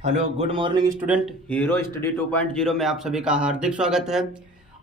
Hello good morning student. Hero study 2.0 में आप सभी का हार्दिक स्वागत है।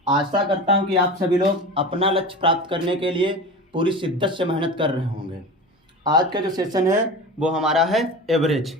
आशा करता हूं कि आप सभी लोग अपना लक्ष्य प्राप्त करने के लिए पूरी शिद्दत से मेहनत कर रहे होंगे। आज का जो सेशन है वो हमारा है एवरेज।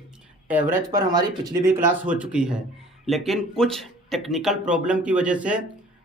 एवरेज पर हमारी पिछली भी क्लास हो चुकी है, लेकिन कुछ टेक्निकल प्रॉब्लम की वजह से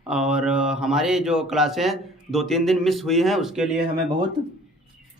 और हमारी जो क्लासें 2-3 दिन मिस हुई हैं, उसके लिए हमें बहुत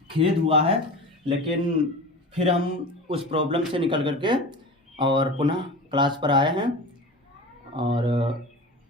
खेद हुआ है। लेकिन फिर हम उस प्रॉब्लम से निकल करके और पुनः क्लास पर आए हैं। और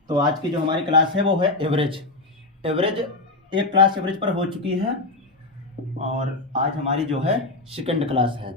तो आज की जो हमारी क्लास है वो है एवरेज। एक क्लास एवरेज पर हो चुकी है और आज हमारी जो है सेकंड क्लास है।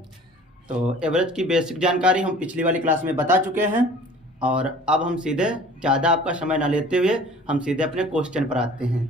तो एवरेज की बेसिक जानकारी हम पिछली वाली क्लास में बता चुके हैं और अब हम सीधे ज़्यादा आपका समय ना लेते हुए हम सीधे अपने क्वेश्चन पर आते हैं।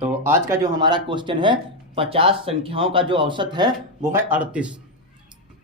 तो आज का जो हमारा क्वेश्चन है, 50 संख्याओं का जो औसत है वो है 38।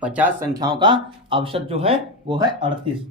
50 संख्याओं का औसत जो है वो है 38।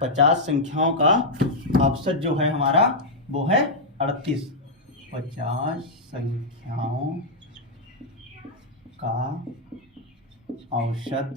50 संख्याओं का औसत जो है हमारा वो है 38। 50 संख्याओं का औसत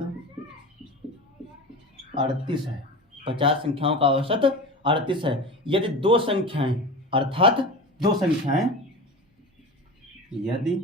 38 है। 50 संख्याओं का औसत 38 है। यदि दो संख्याएं अर्थात दो संख्याएं यदि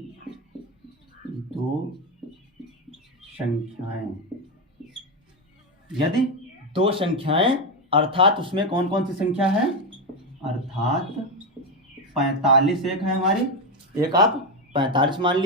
दो संख्याएं अर्थात उसमें कौन कौन सी संख्या है, अर्थात 45 एक है हमारी, एक आप 45 मान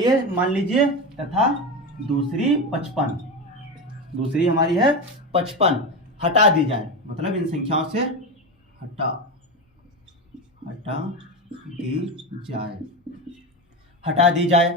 लीजिए तथा दूसरी 55, दूसरी हमारी है 55 हटा दी जाए, मतलब इन संख्याओं से हटा दी जाए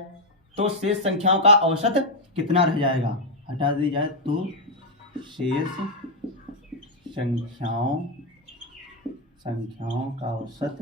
तो शेष संख्याओं का औसत कितना रह जाएगा। हटा दी जाए तो शेष संख्याओं का औसत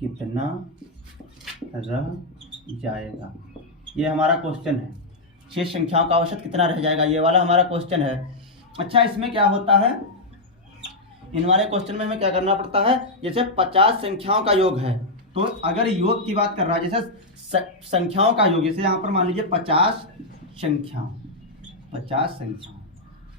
कितना रह जाएगा, ये हमारा क्वेश्चन है। शेष संख्याओं का औसत कितना रह जाएगा, ये वाला हमारा क्वेश्चन है। अच्छा, इसमें क्या होता है, इन वाले क्वेश्चन में हमें क्या करना पड़ता है, जैसे 50 संख्याओं का योग है तो अगर योग की बात कर रहा है, जैसे संख्याओं का योग, जैसे यहाँ पर मान लीजिए 50 संख्याओं,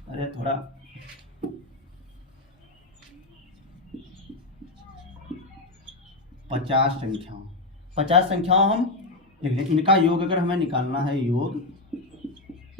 अरे थोड़ा 50 संख्याओं हम लिख लें। इनका योग अगर हमें निकालना है, योग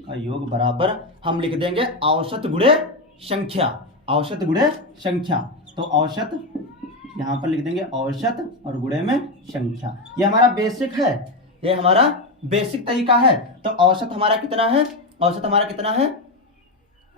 का योग बराबर हम लिख देंगे औसत गुणे संख्या, औसत गुणे संख्या। तो औसत यहाँ पर लिख देंगे औसत और गुणे में संख्या। ये हमारा बेसिक है, ये हमारा बेसिक तरीका है। तो औसत हमारा कितना है,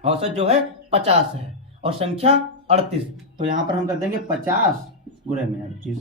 औसत जो है 50 है और संख्या 38। तो यहाँ पर हम कर देंगे 50 गुणे में 38।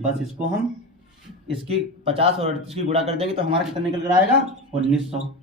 बस इसको हम इसकी 50 और 38 की गुणा कर देंगे तो हमारा कितना निकल कर आएगा, 1900।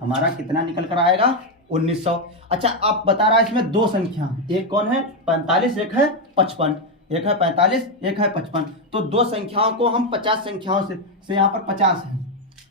हमारा कितना निकल कर आएगा, 1900। अच्छा, आप बता रहा है इसमें दो संख्या, एक कौन है 45, एक है 55, एक है 45, एक है 55। तो दो संख्याओं को हम 50 संख्याओं से यहाँ पर 50 है,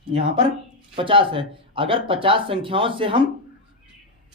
यहाँ पर 50 है। अगर 50 संख्याओं से हम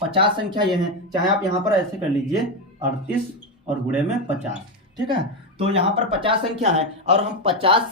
50 संख्या ये हैं, चाहे आप यहाँ पर ऐसे कर लीजिए 38 और गुणे में 50, ठीक है। तो यहाँ पर 50 संख्या है और हम 50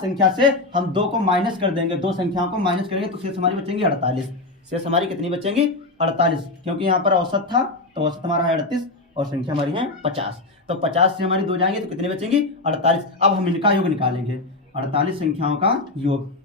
संख्या से हम दो को माइनस कर देंगे, दो संख्याओं को माइनस करेंगे तो शेष हमारी बचेंगी 48। शेष हमारी कितनी बचेंगी, 48, क्योंकि यहाँ पर औसत था तो औसत हमारा है 38 और संख्या हमारी है 50। तो 50 से हमारी दो जाएंगे तो कितनी बचेंगी, 48। अब हम इनका योग निकालेंगे, 48 संख्याओं का योग।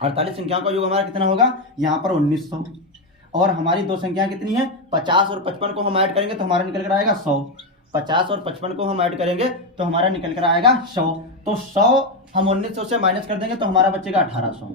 48 संख्याओं का योग हमारा कितना होगा, यहाँ पर 1900। और हमारी दो संख्याएं कितनी है, 50 और 55 को हम ऐड करेंगे तो हमारा निकल कर आएगा 100। 50 और 55 को हम ऐड करेंगे तो हमारा निकल कर आएगा 100। तो 100 हम 1900 से माइनस कर देंगे तो हमारा बचेगा 1800।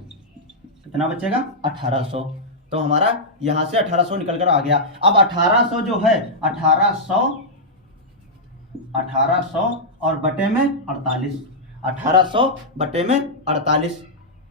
कितना बचेगा, 1800। तो हमारा यहाँ से 1800 निकल कर आ गया। अब 1800 जो है 1800 और बटे में 48, 1800 बटे में 48,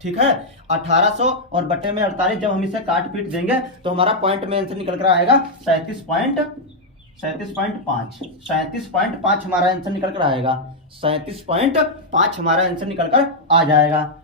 ठीक है। 1800 और बटे में 48 जब हम इसे काट पीट देंगे तो हमारा पॉइंट में आंसर निकल कर आएगा 37.5 हमारा आंसर निकल कर आएगा, 37.5 हमारा आंसर निकल कर आ जाएगा।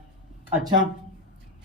अच्छा,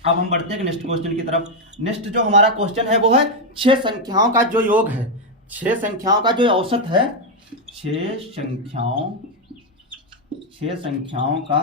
अब हम बढ़ते हैं नेक्स्ट क्वेश्चन की तरफ। नेक्स्ट जो हमारा क्वेश्चन है वो है 6 संख्याओं का जो योग है, 6 संख्याओं का जो औसत है, 6 संख्याओं का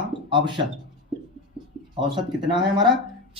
औसत कितना है हमारा,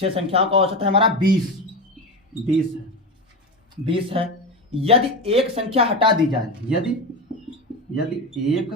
6 संख्याओं का औसत है हमारा 20 है 20 है। यदि एक संख्या हटा दी जाए, यदि एक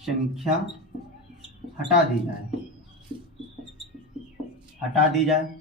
संख्या हटा दी जाए,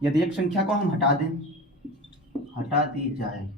यदि एक संख्या को हम हटा दी जाए,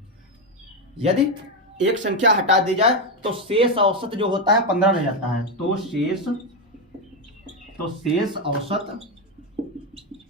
यदि एक संख्या हटा दी जाए तो शेष औसत जो होता है 15 रह जाता है। तो शेष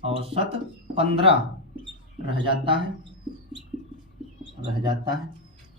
औसत 15 रह जाता है।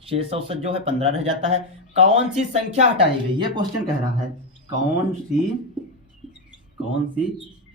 शेष औसत जो है 15 रह जाता है। कौन सी संख्या हटाई गई, ये क्वेश्चन कह रहा है। कौन सी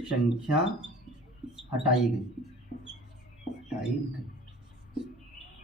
संख्या हटाई गई,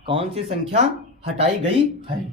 कौन सी संख्या हटाई गई है।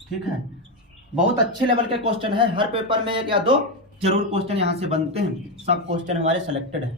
ठीक है, बहुत अच्छे लेवल के क्वेश्चन है। हर पेपर में 1 या 2 जरूर क्वेश्चन यहाँ से बनते हैं। सब क्वेश्चन हमारे सेलेक्टेड है,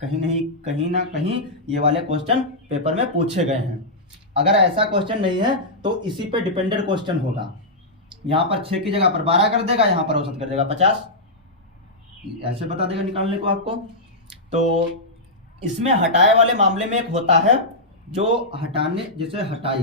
कहीं ना कहीं ये वाले क्वेश्चन पेपर में पूछे गए हैं। अगर ऐसा क्वेश्चन नहीं है तो इसी पे डिपेंडेंट क्वेश्चन होगा। यहाँ पर 6 की जगह पर 12 कर देगा, यहाँ पर औसत कर देगा 50, ऐसे बता देगा निकालने को आपको। तो इसमें हटाए वाले मामले में एक होता है जो जैसे हटाई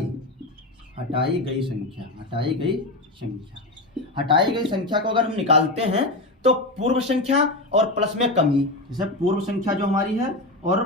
गई संख्या को अगर हम निकालते हैं तो पूर्व संख्या और प्लस में कमी, जैसे पूर्व संख्या जो हमारी है और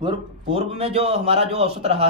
पूर्व में जो हमारा जो औसत रहा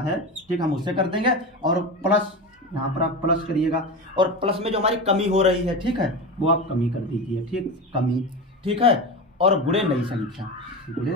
है, ठीक, हम उससे कर देंगे। और प्लस, यहाँ पर आप प्लस करिएगा, और प्लस में जो हमारी कमी हो रही है, ठीक है, वो आप कमी कर दीजिए। ठीक, कमी, ठीक है। और गुणे नई संख्या, गुणे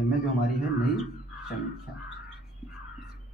में जो हमारी है नई संख्या,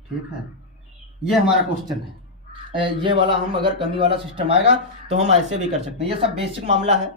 ठीक है। ये हमारा क्वेश्चन है। ये वाला हम अगर कमी वाला सिस्टम आएगा तो हम ऐसे भी कर सकते हैं। ये सब बेसिक मामला है,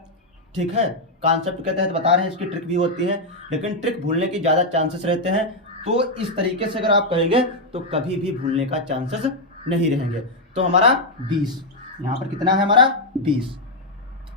ठीक है, कॉन्सेप्ट के तहत बता रहे हैं। इसकी ट्रिक भी होती है, लेकिन ट्रिक भूलने की ज़्यादा चांसेस रहते हैं। तो इस तरीके से अगर आप करेंगे तो कभी भी भूलने का चांसेस नहीं रहेंगे। तो हमारा 20, यहाँ पर कितना है हमारा 20,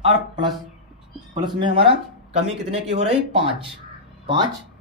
और प्लस में हमारा कमी कितने की हो रही, 5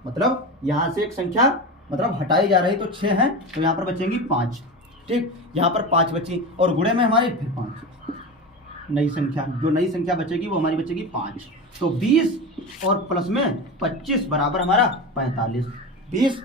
मतलब यहाँ से एक संख्या मतलब हटाई जा रही, तो 6 हैं, तो यहाँ पर बचेंगी 5, ठीक, यहाँ पर 5 बची, और गुणे में हमारी फिर 5 नई संख्या, जो नई संख्या बचेगी वो हमारी बचेगी 5। तो 20 और प्लस में 25 बराबर हमारा 45। 20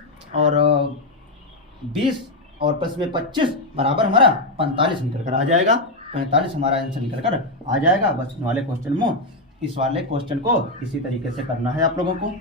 और प्लस में 25 बराबर हमारा 45 निकल कर आ जाएगा। 45 हमारा आंसर निकल कर आ जाएगा। बस इस वाले क्वेश्चन को इसी तरीके से करना है आप लोगों को।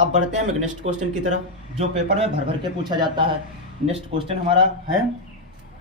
अब बढ़ते हैं नेक्स्ट क्वेश्चन की तरफ, जो पेपर में भर के पूछा जाता है। नेक्स्ट क्वेश्चन हमारा है,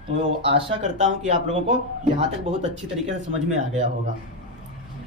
तो आशा करता हूं कि आप लोगों को यहाँ तक बहुत अच्छी तरीके से समझ में आ गया होगा,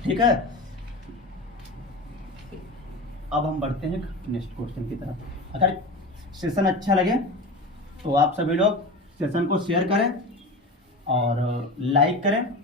ठीक है। अब हम बढ़ते हैं नेक्स्ट क्वेश्चन की तरफ। अगर सेशन अच्छा लगे तो आप सभी लोग सेशन को शेयर करें और लाइक करें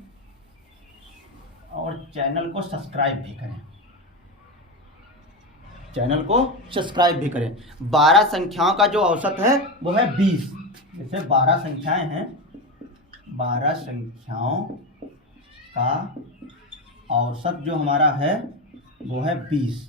और चैनल को सब्सक्राइब भी करें। 12 संख्याओं का जो औसत है वो है 20। जैसे 12 संख्याएं हैं, 12 संख्याओं का औसत जो हमारा है वो है 20,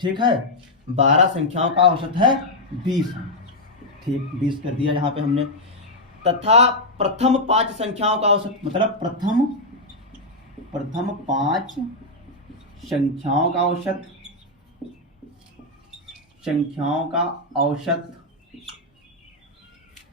ठीक है। 12 संख्याओं का औसत है 20 है, ठीक, 20 कर दिया यहाँ पे हमने। तथा प्रथम 5 संख्याओं का औसत, मतलब प्रथम 5 संख्याओं का औसत,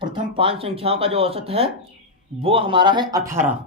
प्रथम 5 संख्याओं का जो औसत है वो हमारा है 18।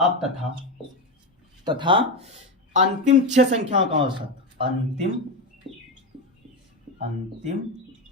अब तथा अंतिम 6 संख्याओं का औसत, अंतिम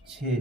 6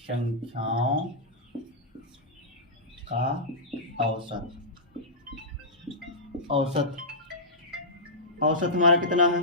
संख्याओं का औसत हमारा कितना है।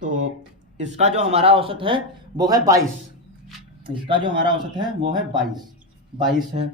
तो इसका जो हमारा औसत है वो है 22। इसका जो हमारा औसत है वो है 22 है।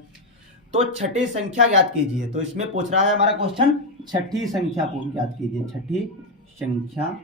तो छठी संख्या ज्ञात कीजिए। तो इसमें पूछ रहा है हमारा क्वेश्चन, छठी संख्या को ज्ञात कीजिए। छठी संख्या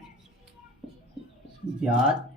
ज्ञात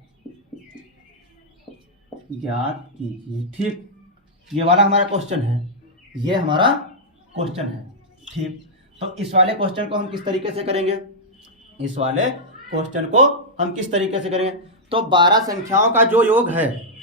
कीजिए, ठीक, ये वाला हमारा क्वेश्चन है, ये हमारा क्वेश्चन है, ठीक। तो इस वाले क्वेश्चन को हम किस तरीके से करेंगे, तो 12 संख्याओं का जो योग है,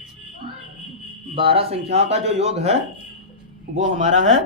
12 संख्याओं का जो योग है वो हमारा है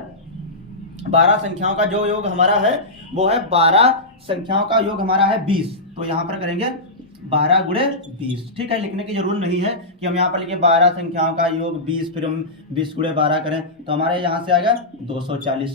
12 संख्याओं का जो योग हमारा है वो है 12 संख्याओं का योग हमारा है 20। तो यहाँ पर करेंगे 12 गुणे 20। ठीक है, लिखने की जरूरत नहीं है कि हम यहाँ पर लिखे 12 संख्याओं का योग 20, फिर हम 20 गुणे 12 करें तो हमारे यहाँ से आएगा 240।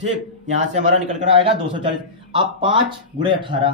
ठीक, यहाँ से हमारा निकल कर आएगा 240। अब 5 गुणे 18,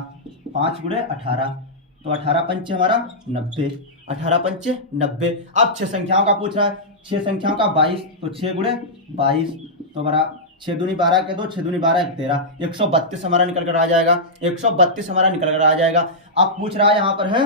5 गुणे 18 तो 18 पंचे हमारा 90, 18 पंचे 90। अब 6 संख्याओं का पूछ रहा है, 6 संख्याओं का 22 तो 6 गुणे 22 तो हमारा 6 दूनी 12 के 2, 6 दूनी 12 13, 132 हमारा निकल कर आ जाएगा, 132 हमारा निकल कर आ जाएगा। अब पूछ रहा है यहाँ पर है,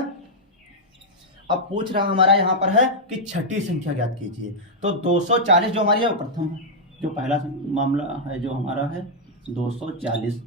अब पूछ रहा हमारा यहाँ पर है कि छठी संख्या ज्ञात कीजिए। तो 240 जो हमारी है वो प्रथम है, जो पहला मामला है जो हमारा है 240।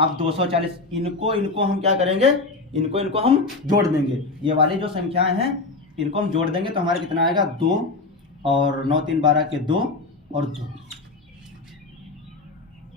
अब 240 इनको हम क्या करेंगे, इनको हम जोड़ देंगे। ये वाली जो संख्याएं हैं इनको हम जोड़ देंगे तो हमारा कितना आएगा 2 और 9 3 12 के 2 और 2।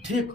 ठीक,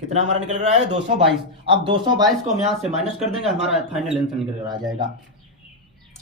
कितना हमारा निकल रहा है 222। अब 222 को हम यहाँ से माइनस कर देंगे, हमारा फाइनल आंसर निकल कर आ जाएगा।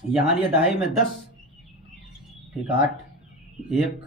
यहाँ लिए दहाई में 10, ठीक 8 1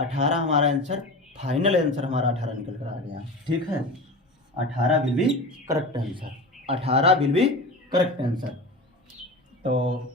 18 हमारा आंसर, फाइनल आंसर हमारा 18 निकल कर आ गया। ठीक है, 18 will be correct answer, 18 will be correct answer. तो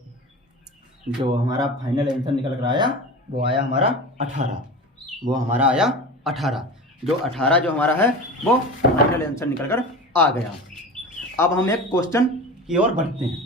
जो हमारा फाइनल आंसर निकल कर आया वो आया हमारा 18, वो हमारा आया 18। जो 18 जो हमारा है वो फाइनल आंसर निकल कर आ गया। अब हम एक क्वेश्चन की ओर बढ़ते हैं,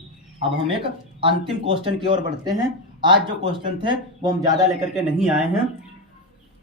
अब हम एक अंतिम क्वेश्चन की ओर बढ़ते हैं। आज जो क्वेश्चन थे वो हम ज़्यादा लेकर के नहीं आए हैं,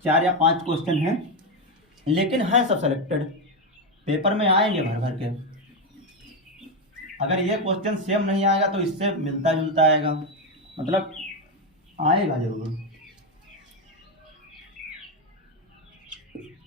4 या 5 क्वेश्चन हैं, लेकिन हैं सब सेलेक्टेड, पेपर में आएंगे भर भर के। अगर ये क्वेश्चन सेम नहीं आएगा तो इससे मिलता जुलता आएगा, मतलब आएगा जरूर।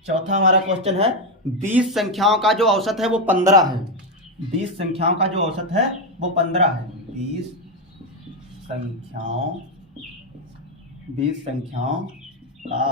चौथा हमारा क्वेश्चन है 20 संख्याओं का जो औसत है वो 15 है। 20 संख्याओं का जो औसत है वो 15 है। 20 संख्याओं का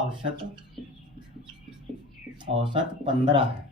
औसत 15 है।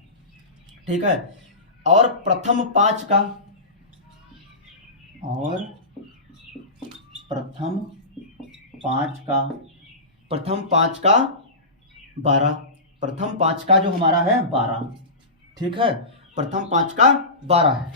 ठीक है, और प्रथम 5 का 12, प्रथम 5 का जो हमारा है 12। ठीक है, प्रथम 5 का 12 है।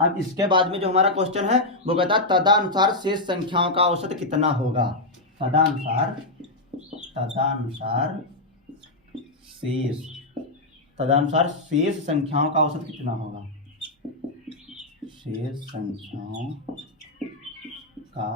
अब इसके बाद में जो हमारा क्वेश्चन है वो कहता है तदनुसार शेष संख्याओं का औसत कितना होगा। तदनुसार शेष संख्याओं का औसत कितना होगा। शेष संख्याओं का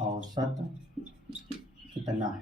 औसत कितना है,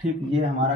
ठीक, ये हमारा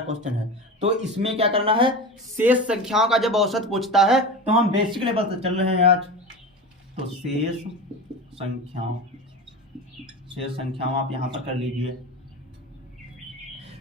क्वेश्चन है। तो इसमें क्या करना है, शेष संख्याओं का जब औसत पूछता है तो हम बेसिक लेवल से चल रहे हैं आज। तो शेष संख्याओं आप यहां पर कर लीजिए।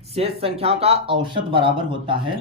शेष संख्याओं का औसत बराबर होता है,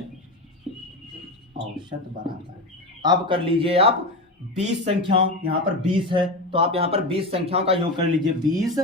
अब कर लीजिए आप 20 संख्याओं, यहाँ पर 20 है तो आप यहाँ पर 20 संख्याओं का योग कर लीजिए। 20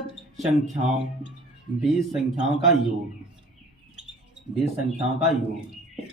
संख्याओं का योग।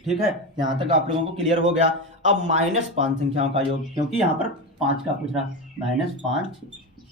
ठीक है, यहाँ तक आप लोगों को क्लियर हो गया। अब -5 संख्याओं का योग, क्योंकि यहाँ पर 5 का पूछ रहा, -5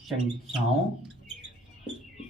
संख्याओं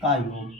का योग।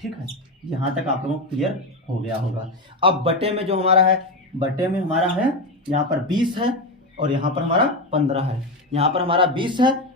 ठीक है, यहाँ तक आप लोगों को क्लियर हो गया होगा। अब बटे में जो हमारा है, बटे में हमारा है यहाँ पर 20 है और यहाँ पर हमारा 15 है। यहाँ पर हमारा 20 है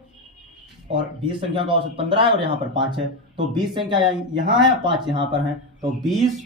और 20 संख्या का औसत 15 है और यहाँ पर 5 है। तो 20 संख्या यहाँ है, 5 यहाँ पर है, तो 20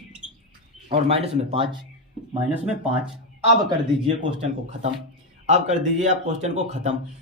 और माइनस में 5। अब कर दीजिए क्वेश्चन को खत्म।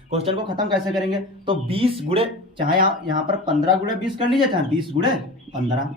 क्वेश्चन को खत्म कैसे करेंगे, तो 20 गुणे, चाहे यहाँ पर 15 गुणे 20 कर लीजिए, चाहे 20 गुणे 15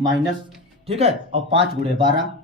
माइनस, ठीक है, और 5 गुणे 12,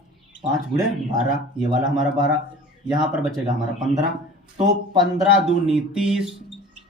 ये वाला हमारा 12, यहाँ पर बचेगा हमारा 15। तो 15 दूनी 30,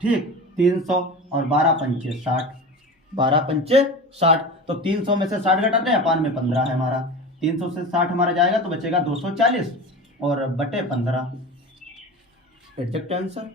ठीक, 300 और 12 पंचे 60। तो 300 में से 60 घटाते हैं, 5 में 15 है हमारा, 300 से 60 हमारा जाएगा तो बचेगा 240 और बटे 15, एग्जैक्ट आंसर।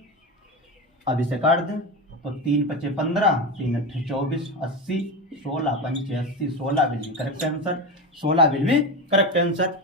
अब इसे काट दें तो 3 पचे 15, 3 अट्ठे 24, 80, 16 पंचे 80, 16 विल बी करेक्ट आंसर।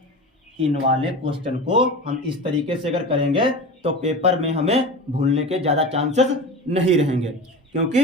इन वाले क्वेश्चन को हम इस तरीके से अगर करेंगे तो पेपर में हमें भूलने के ज़्यादा चांसेस नहीं रहेंगे, क्योंकि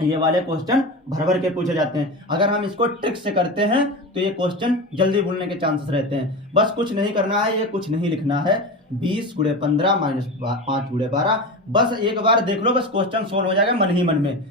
ये वाले क्वेश्चन भर भर के पूछे जाते हैं। अगर हम इसको ट्रिक से करते हैं तो ये क्वेश्चन जल्दी भूलने के चांसेस रहते हैं। बस कुछ नहीं करना है, ये कुछ नहीं लिखना है, 20 × 15 - 5 × 12, बस एक बार देख लो, बस क्वेश्चन सोल्व हो जाएगा मन ही मन में।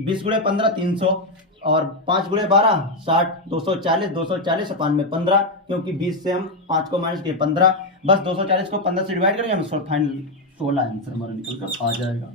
20 × 15 300 और 5 × 12 60, 240, 240 95 15, क्योंकि 20 से हम 5 को माइनस किए 15, बस 240 को 15 से डिवाइड करेंगे, हम फाइनल 16 आंसर हमारा निकल कर आ जाएगा।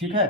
ठीक है,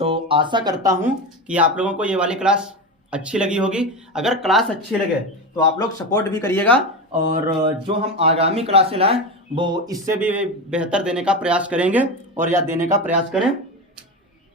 तो आशा करता हूं कि आप लोगों को ये वाली क्लास अच्छी लगी होगी। अगर क्लास अच्छी लगे तो आप लोग सपोर्ट भी करिएगा, और जो हम आगामी क्लासें लाएं वो इससे भी बेहतर देने का प्रयास करेंगे और या देने का प्रयास करें।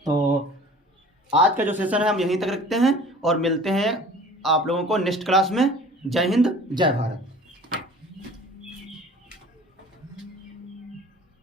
तो आज का जो सेशन है हम यहीं तक रखते हैं और मिलते हैं आप लोगों को नेक्स्ट क्लास में। जय हिंद, जय भारत।